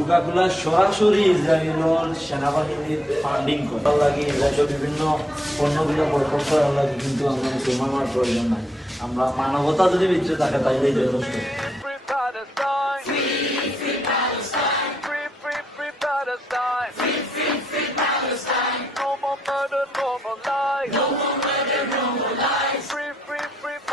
কোকাকোলা সরাসরি ইসরায়েলের সেনাবাহিনীর ফান্ডিং করে লাগে, ইসরায়েলের বিভিন্ন পণ্যগুলো বয়কট করার লাগে, কিন্তু আমরা মুসলমান হওয়ার প্রয়োজন নাই। আমরা মানবতা যদি ভিতরে থাকে তাইলেই যথেষ্ট।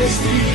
Honesty.